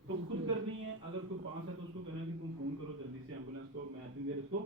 तो खुद करनी है, अगर कोई पास है तो उसको कहना है कि तुम फोन करो जल्दी से एम्बुलेंस को, मैं इतनी देर इसको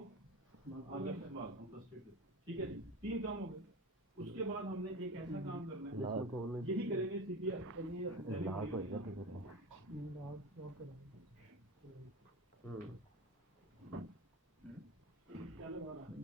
आगे संभालता हूँ फर्स्ट एड। ठीक है जी, 3 काम हो गए। उसके बाद हमने एक ऐसा काम करना है, यही करेंगे CPR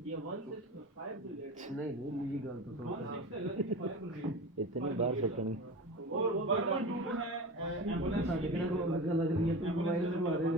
ये 165 ब्रिगेड नहीं नहीं मेरी गल तो सुन 165 ब्रिगेड इतनी बार सकनी और 1122 है एम्बुलेंस ਸਾਡੇ ਕਿਹੜਾ ਕੋਲ ਲੱਗ ਰਹੀ ਹੈ ਤੂੰ ਮੋਬਾਈਲ ਤੇ ਮਾਰੇ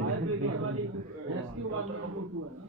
फायर ब्रिगेड वाली रेस्क्यू 122 है ना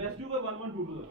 रेस्क्यू का 1122 है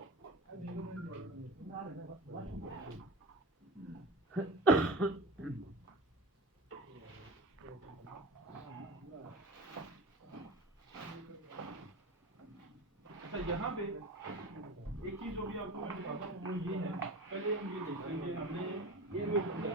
अच्छा यहाँ पे एक चीज जो भी आपको मैं बताता हूँ वो ये है पहले हम ये देखते हैं कि हमने ये भी ओपन किया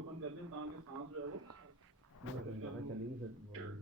ओपन कर दें ताकि सांस जो है वो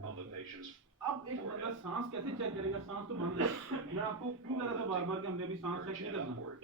on the patient's अब एक बंदा सांस कैसे चेक करेगा सांस तो बंद है मैं आपको क्यों कह रहा था बार बार कि हमने अभी सांस चेक नहीं करना upward.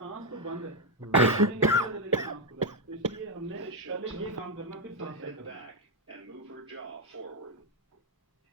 सांस तो बंद है हमें कैसे पता चलेगा सांस खुला है तो इसलिए हमने पहले ये काम करना फिर The सांस चेक head करना back and move her jaw forward.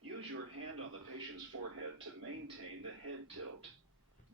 Use your hand on the patient's forehead to maintain the head tilt.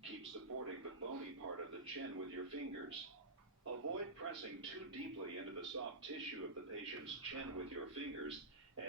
Keep supporting the bony part of the chin with your fingers. Avoid pressing too deeply into the soft tissue of the patient's chin with your fingers,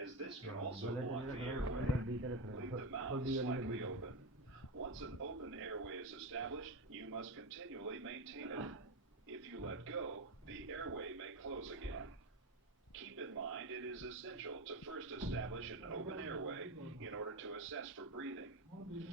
as this can also block the airway. Leave the mouth slightly open. Once an open airway is established, you must continually maintain it. If you let go, the airway may close again. Keep in mind it is essential to first establish an open airway in order to assess for breathing. Hey,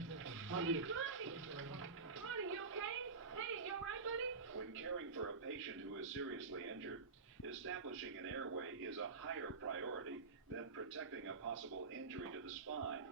Ronnie, you okay? Hey, you alright, buddy? When caring for a patient who is seriously injured, establishing an airway is a higher priority than protecting a possible injury to the spine.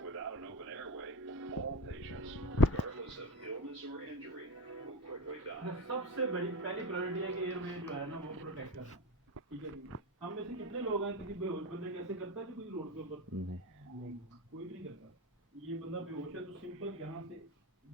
Without an open airway, all patients, regardless of illness or injury, will quickly die. सबसे बड़ी पहली priority है कि airway जो है ना वो protect करना ठीक है जी हम में से कितने लोग हैं किसी बेहोश बंदे कैसे करता है जी कोई रोड के ऊपर नहीं कोई भी नहीं करता ये बंदा बेहोश है तो सिंपल यहाँ से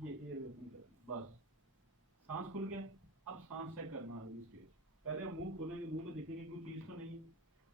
ये एयरवे ओपन करना बस सांस खुल गया अब सांस चेक करना अगली स्टेज पहले हम मुंह खोलेंगे मुंह में देखेंगे कोई चीज़ तो नहीं है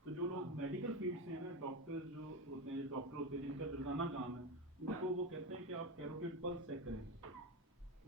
तो जो लोग मेडिकल फील्ड से हैं ना डॉक्टर्स जो होते हैं डॉक्टर होते हैं जिनका रोजाना काम है उनको वो कहते हैं कि आप कैरोटिड पल्स चेक करें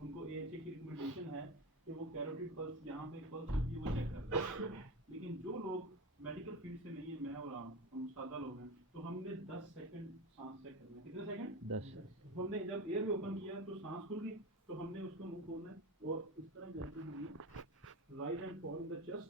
उनको AHA की रिकमेंडेशन है कि वो कैरोटिड पल्स यहाँ पे पल्स होती है वो चेक कर रहे हैं लेकिन जो लोग मेडिकल फील्ड से नहीं है मैं और आप हम सादा लोग हैं तो हमने 10 सेकंड सांस चेक करना है कितने सेकंड 10 हमने जब एयर भी ओपन किया तो सांस खुल गई तो हमने उसको मुंह खोलना है और इस तरह करते हुए rise and fall in the chest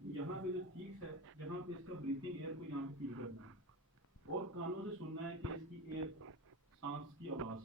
यहाँ पे जो चीक्स है जहाँ पे इसका ब्रीथिंग एयर को यहाँ पे फील करना है और कानों से सुनना है कि इसकी एयर सांस की आवाज़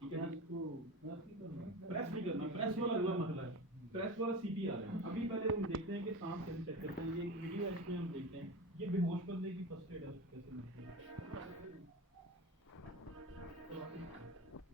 ठीक है इसको प्रेस नहीं प्रेस नहीं करना करना प्रेस वाला अगला मसला है प्रेस वाला CPR है अभी पहले हम देखते हैं कि सांस कैसे चेक करते हैं ये एक वीडियो है इसमें हम देखते हैं ये बेहोश बंदे की फर्स्ट एड है कैसे मिलती है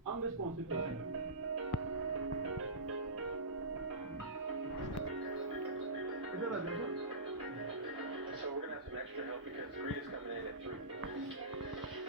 अनरिस्पॉन्सिव पेशेंट इधर आ जाओ So we're going to have some extra help because Greed is coming in at 3.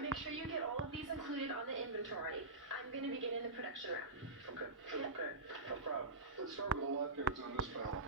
Make sure you get all of these included on the inventory. I'm going to begin in the production room. Okay, okay, no problem. Let's start with the lockouts on this panel.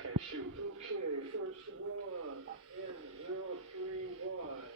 Okay, shoot. Okay, first one, N031.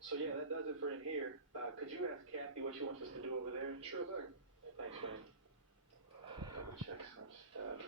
So yeah, that does it for in here. Could you ask Kathy what she wants us to do over there? Sure thing. Thanks, man. Double check some stuff.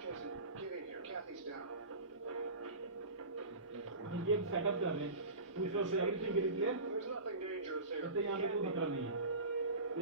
Jesse, get in here. Kathy's down. ये setup कर रहे हैं push और everything very clear There's nothing dangerous here. इससे यहाँ पे कोई खतरा नहीं है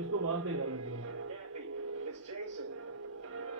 इसको बाहर से इधर लगे Kathy, it's Jason.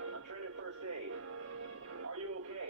I'm training first aid. Are you okay?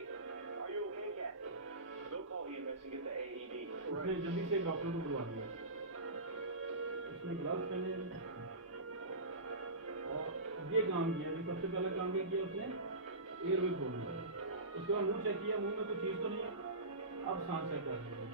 Are you okay, Kathy? Go call EMS and get the AED. उसने जल्दी से डॉक्टर को बुलवा दिया उसने ग्लव्स पहने और ये काम किया कि सबसे पहला काम क्या किया उसने एयरवे खोल दिया उसके बाद मुंह चेक किया मुंह में कोई चीज़ तो नहीं है अब सांस चेक कर रहे हैं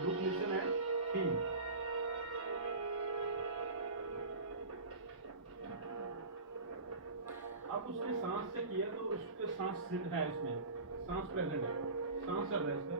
ग्रुप लिसन है 3 अब उसने सांस चेक किया तो उसके सांस है इसमें सांस प्रेजेंट है सांस चल रहा है इसका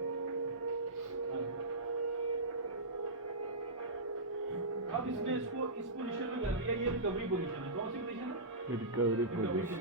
अब इसने इसको इस पोजीशन में कर दिया ये रिकवरी पोजीशन है कौन सी पोजीशन है रिकवरी पोजीशन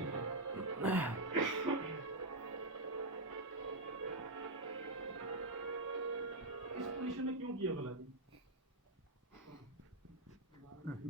इस पोजीशन में क्यों किया भला जी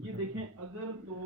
ये देखें अगर तो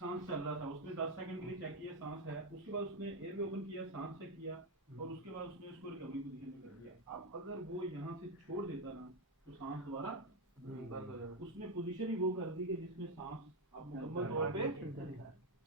सांस चल रहा था, उसने 10 सेकंड के लिए चेक किया सांस है, उसके बाद उसने एयरवे ओपन किया, सांस चेक किया और उसके बाद उसने उसको रिकवरी पोजीशन में कर दिया। अब अगर वो यहाँ से छोड़ देता ना तो सांस दोबारा बंद हो जाएगा। उसने पोजीशन ही वो कर दी कि जिसमें सांस अब मुकम्मल तौर पे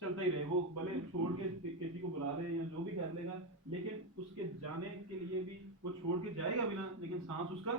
चलता ही रहे, वो भले छोड़ के किसी को बुला ले या जो भी कर लेगा, लेकिन उसके जाने के लिए भी वो छोड़ के जाएगा भी ना, लेकिन सांस उसका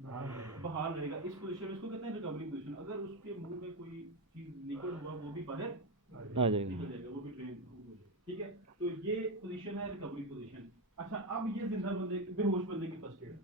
बाहर रहेगा। इस पोजीशन में इसको कहते हैं रिकवरी पोजीशन। अगर उसके मुंह में कोई चीज लिक्विड हुआ वो भी बाहर आ जाएगा। निकल जाएगा, वो भी ट्रेन हो जाएगा। ठीक है, तो ये पोजीशन है रिकवरी पोजीशन। अच्छा, अब ये जिंदा बंदे बेहोश बंदे की फर्स्ट एड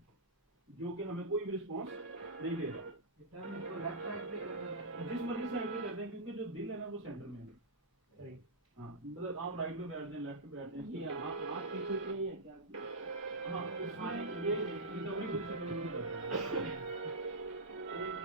जो कि हमें कोई भी रिस्पॉन्स नहीं दे रहा, जिस मर्जी साइड पे करते हैं, क्योंकि जो दिल है ना वो सेंटर में है। हाँ, मतलब आप राइट पे बैठ जाएं, लेफ्ट पे बैठ जाएं, ये हाथ पीछे के ही है क्या? हाँ उसमें ये रिकवरी पोजीशन में यूज करते हैं।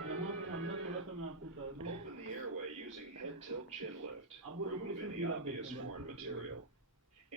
यहाँ पे हम थोड़ा सा मैं आपको बता दूं, Open the airway using head tilt chin lift. अब वो Remove liquid any obvious foreign material.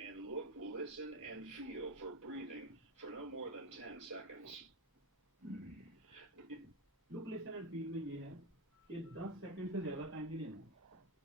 And look, listen, and feel for breathing for no more than 10 seconds. Look listen and feel में ये है कि 10 सेकंड से ज़्यादा time नहीं लेना,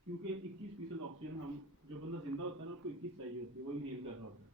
क्योंकि 21% ऑक्सीजन हम जो बंदा जिंदा होता है ना उसको 21 चाहिए होती है, वो इनहेल कर रहा होता है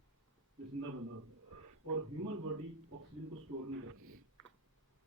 जो जिंदा बंदा होता है, और ह्यूमन बॉडी ऑक्सीजन को स्टोर नहीं करती है।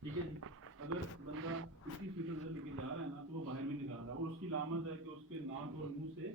ठीक है जी, अगर बंदा 21% अंदर लेके जा रहा है ना तो वो बाहर में निकाल रहा है, और उसकी लामत है कि उसके नाक और मुंह से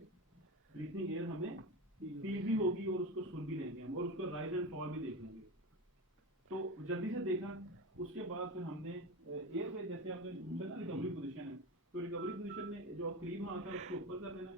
ब्रीथिंग एयर हमें फील भी होगी और उसको सुन भी लेंगे हम, और उसका राइज एंड फॉल भी देख लेंगे। तो जल्दी से देखा, उसके बाद फिर हमने एयर पे जैसे आपने पूछा ना रिकवरी पोजीशन है, तो रिकवरी पोजीशन में जो करीब हाथ है उसको ऊपर कर देना,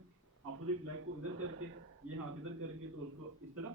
अपोजिट लेग को इधर करके, ये हाथ इधर करके, तो उसको इस तरफ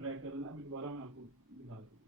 ड्रैग कर देना। अभी दोबारा मैं आपको दिखा दूँ।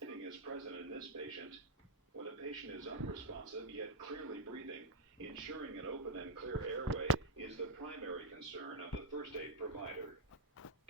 Breathing is present in this patient. When a patient is unresponsive yet clearly breathing, ensuring an open and clear airway is the primary concern of the first aid provider.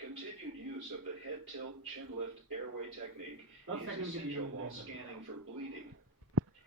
Continued use of the head tilt chin lift airway technique is essential while scanning for bleeding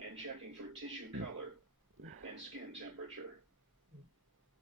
and checking for tissue color and skin temperature.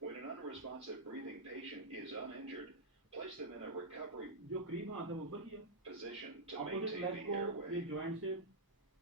When an unresponsive breathing patient is uninjured, place them in a recovery जो करीब हाथ है वो ऊपर किया, position to opposite maintain leg the को ये airway. Joint से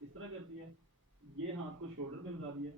इस तरह कर दिया, ये हाथ को शोल्डर पे लगा दिया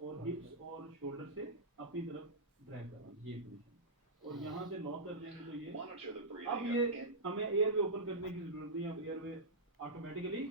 और हिप्स और शोल्डर से अपनी तरफ ड्रैग करना, ये पोजीशन, और यहाँ से लॉक कर देंगे तो ये। Monitor the अब breathing ये of हमें एयरवे ओपन करने की जरूरत नहीं, अब एयरवे ऑटोमेटिकली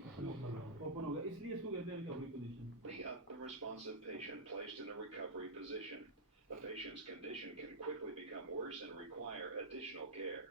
ओपन होगा, इसलिए इसको कहते हैं recovery position. any unresponsive patient placed in a recovery position. A patient's condition can quickly become worse and require additional care.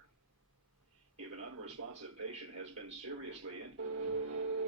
If an unresponsive patient has been seriously injured,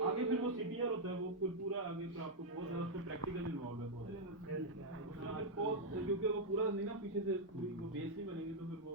आगे फिर वो CPR होता है, वो पूरा आगे फिर आपको बहुत ज़्यादा उसमें प्रैक्टिकल इन्वॉल्व है बहुत उसमें फिर बहुत, क्योंकि वो पूरा नहीं ना पीछे से पूरी वो बेस नहीं बनेगी, तो फिर वो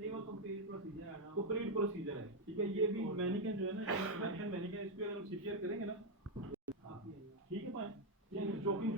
नहीं, वो कंप्लीट प्रोसीजर है ना, कंप्लीट प्रोसीजर है। ठीक है, ये भी मैनिकन जो है ना, मैनिकन इस पे अगर हम सीपीआर करेंगे ना, ठीक है पाए चोकिंग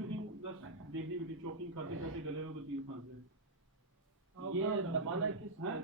बस देखनी बेटी, चोकिंग खाते खाते गले में कोई चीज फंस जाए, ये दबाना किस हैं?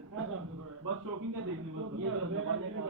बस चोकिंग का देखने बस, ये दबाने का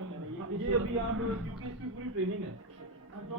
ये अभी आप, क्योंकि इसकी पूरी ट्रेनिंग है,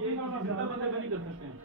ये किसी जिंदा बंदे का नहीं कर सकते हैं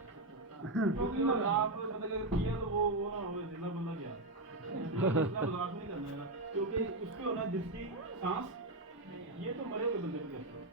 चोकिंग का। आप मतलब अगर किया तो वो ना हो जिंदा बंदा गया, इतना मजाक नहीं करना है, क्योंकि उस पे होना जिसकी सांस, ये तो मरे हुए बंदे पे करते हैं,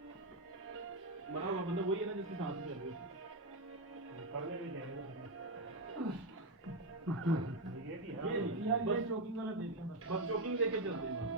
मरा हुआ बंदा वही है ना जिसकी सांस चल रही है। पढ़ने भी देंगे ये भी हाँ, बस चोकिंग वाला देख लें बस। बस चोकिंग लेके चलते हैं बस।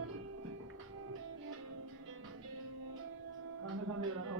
खाने खाने जाना हो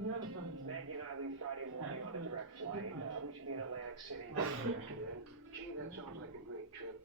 Maggie and I leave Friday morning on a direct flight. We should be in Atlantic City this afternoon. Gee, that sounds like a great trip.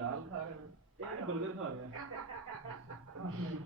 दाल खा रहे हैं, एक बर्गर खा रहे हैं।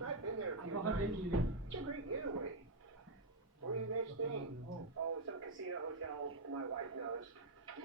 I've been there a few वहाँ देख times. लीजिए। It's a great getaway. Where are you guys staying? Oh, some casino hotel my wife knows.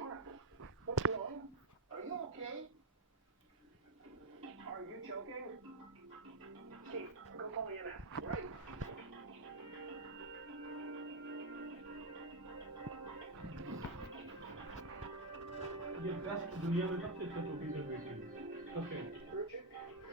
Mark, what's wrong? Are you okay? Are you choking? Steve, go call EMS. Right. ये best दुनिया में सबसे अच्छा choking का treatment है, सबसे। Bridget,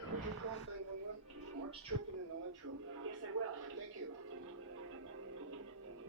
would you call 911? Mark's choking in the lunchroom. Yes, I will. Thank you.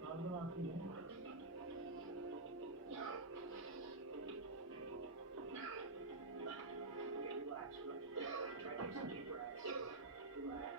दाल आती है। Okay, relax. Try to take some deep breaths. Relax.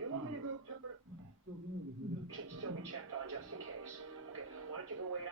You want me to go cover? Should still be checked on just in case.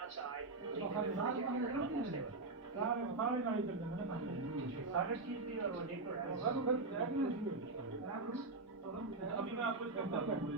outside. अभी मैं आपको इसका बताता हूँ।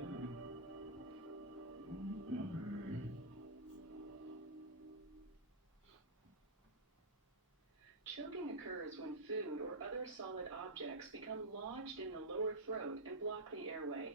Choking occurs when food or other solid objects become lodged in the lower throat and block the airway.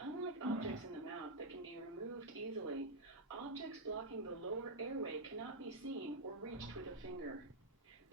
Unlike objects in the mouth that can be removed easily, objects blocking the lower airway cannot be seen or reached with a finger.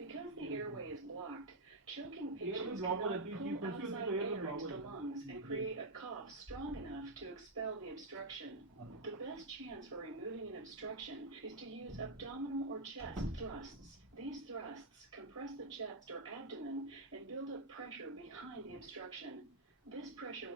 Because the airway is blocked, choking patients cannot pull outside air into the lungs and create a cough strong enough to expel the obstruction. The best chance for removing an obstruction is to use abdominal or chest thrusts. These thrusts compress the chest or abdomen and build up pressure behind the obstruction. This pressure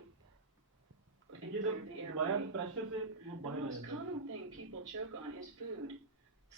ये जब improves the via airway. Pressure से वो The बाहर most आता है। common thing people choke on is food.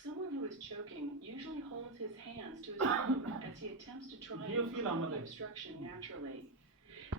Someone who is choking usually holds his hands to his throat as he attempts to try ये and उसकी clear अलामत the है। obstruction naturally.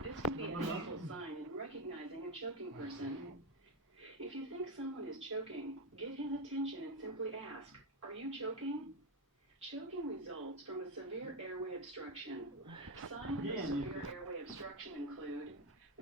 This can be a helpful sign in recognizing a choking person. If you think someone is choking, get his attention and simply ask, "Are you choking?" Choking results from a severe airway obstruction. Signs of severe airway obstruction include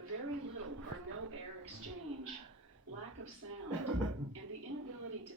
very little or no air exchange, lack of sound, and the inability to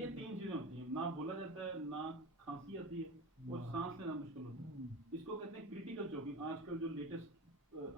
ये तीन चीजें होती हैं, ना बोला जाता है, ना खांसी आती है और सांस लेना मुश्किल होता है। इसको कहते हैं क्रिटिकल चोकिंग। आजकल जो लेटेस्ट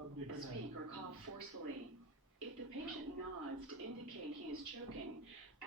अपडेटेड है। speak or cough forcefully. If the patient nods to indicate he is choking,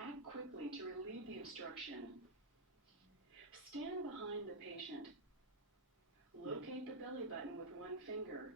act quickly to relieve the obstruction. Stand behind the patient. Locate the belly button with one finger.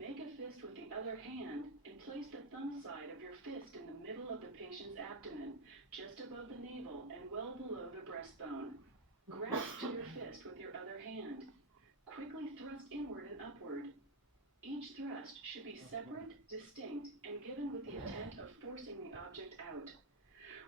Make a fist with the other hand and place the thumb side of your fist in the middle of the patient's abdomen, just above the navel and well below the breastbone. Grasp your fist with your other hand. Quickly thrust inward and upward. Each thrust should be separate, distinct, and given with the intent of forcing the object out.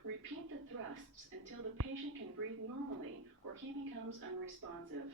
Repeat the thrusts until the patient can breathe normally or he becomes unresponsive.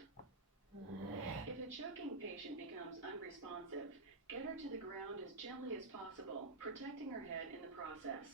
If a choking patient becomes unresponsive, get her to the ground as gently as possible, protecting her head in the process.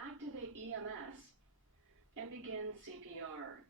Activate EMS and begin CPR.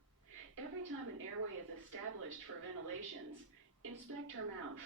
Every time an airway is established for ventilations, inspect her mouth,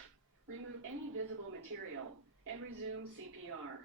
remove any visible material, and resume CPR.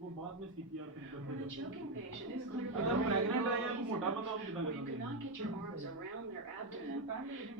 वो बाद में CPR फिर करते When a हैं। choking patient is clearly अगर pregnant है या breathing मोटा बंदा हो तो कितना or you करना cannot get your arms around their abdomen,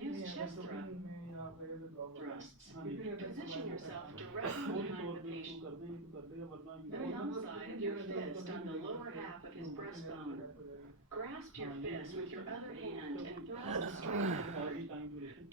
use chest thrusts. Position yourself directly behind the patient. कर देंगे तो कर देगा वरना The thumb side of your fist on the lower half of his breastbone. Grasp your fist with your other hand and thrust straight upward.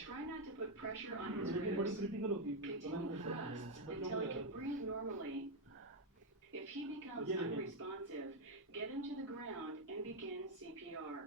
Try not to put pressure on his बड़ी ribs. Critical होती है। Continue thrusts until he can breathe normally. If he becomes unresponsive, get him to the ground and begin CPR.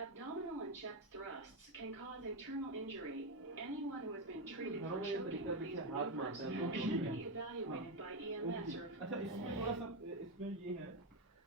Abdominal and chest thrusts can cause internal injury. Anyone who has been treated for choking with these maneuvers should be evaluated by EMS or अच्छा इसमें थोड़ा सा इसमें ये है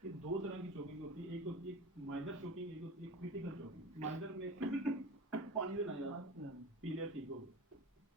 कि दो तरह की चोकिंग होती है। एक होती है माइनर चोकिंग, एक होती है क्रिटिकल चोकिंग। माइनर में पानी देना यार पीलिया ठीक हो गया।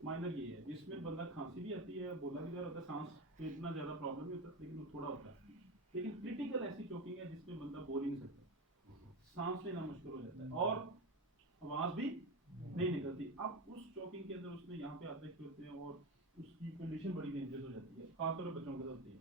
माइनर ये है जिसमें बंदा खांसी भी आती है, बोला भी जा रहा होता है, सांस में इतना ज़्यादा प्रॉब्लम नहीं होता लेकिन वो थोड़ा होता है। लेकिन क्रिटिकल ऐसी चोकिंग है जिसमें बंदा बोल ही नहीं सकता, सांस लेना मुश्किल हो जाता है और आवाज़ भी नहीं निकलती। अब उस चोकिंग के अंदर उसमें यहाँ पे आते होते हैं और उसकी कंडीशन बड़ी डेंजरस हो जाती है, खासतौर पर बच्चों के साथ होती है।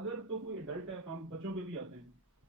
अगर तो कोई एडल्ट है, हम बच्चों पे भी आते हैं,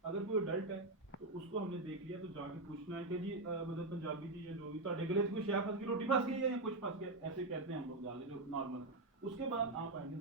अगर कोई एडल्ट है तो उसको हमने देख लिया तो जाके पूछना है कि जी मतलब पंजाबी जी या जो भी तो गले कोई शय फंस गई, रोटी फंस गई है या कुछ फंस गया, ऐसे कहते हैं हम लोग जाके जो नॉर्मल। उसके बाद आप आएंगे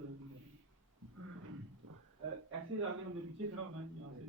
ऐसे जाके हमने पीछे खड़ा होना है यहाँ से।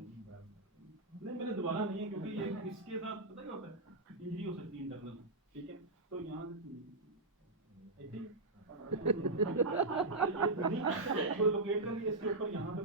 नहीं मैंने दोबारा नहीं है क्योंकि ये इसके साथ पता क्या होता है, इंजरी हो सकती है इंटरनल, ठीक है। तो यहाँ से लोकेट कर लिया इसके ऊपर, यहाँ पे